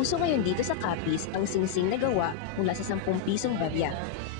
Uso ngayon dito sa Capiz ang singsing na gawa mula sa 10 pisong barya.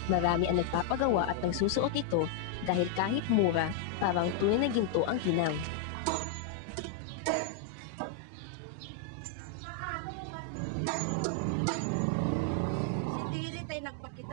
Marami ang nagpapagawa at nagsusuot ito dahil kahit mura, parang tunay na ginto ang hinang.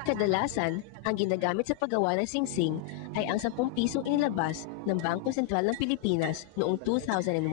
Kadalasan, ang ginagamit sa paggawa ng singsing ay ang 10 pisong inilabas ng Bangko Sentral ng Pilipinas noong 2001.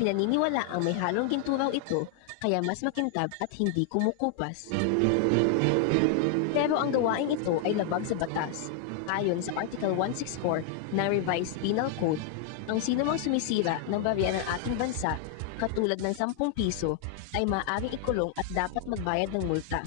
Pinaniniwala ang may halong ginto raw ito kaya mas makintab at hindi kumukupas. Pero ang gawaing ito ay labag sa batas. Ayon sa Article 164 ng Revised Penal Code, ang sinumang sumisira ng barya ng ating bansa katulad ng 10 piso ay maaaring ikulong at dapat magbayad ng multa.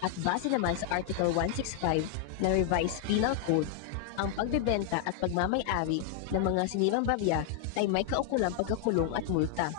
At base naman sa Article 165 ng Revised Penal Code, ang pagbebenta at pagmamay-ari ng mga sinirang barya ay may kaukulang pagkakulong at multa.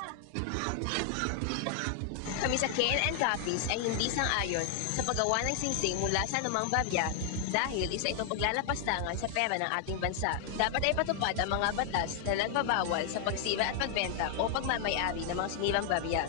Kami sa KNN Capiz ay hindi sang-ayon sa paggawa ng singsing mula sa anumang barya dahil isa itong paglalapastangan sa pera ng ating bansa. Dapat ay patupad ang mga batas na nagbabawal sa pagsira at pagbenta o pagmamay-ari ng mga sinirang barya.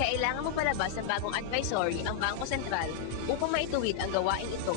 Kailangan mo palabas ng bagong advisory ang Bangko Sentral upang maituwid ang gawain ito.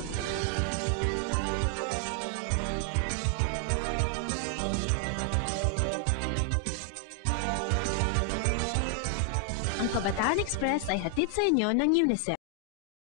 Ang Kabataan Express ay hatid sa inyo ng UNICEF.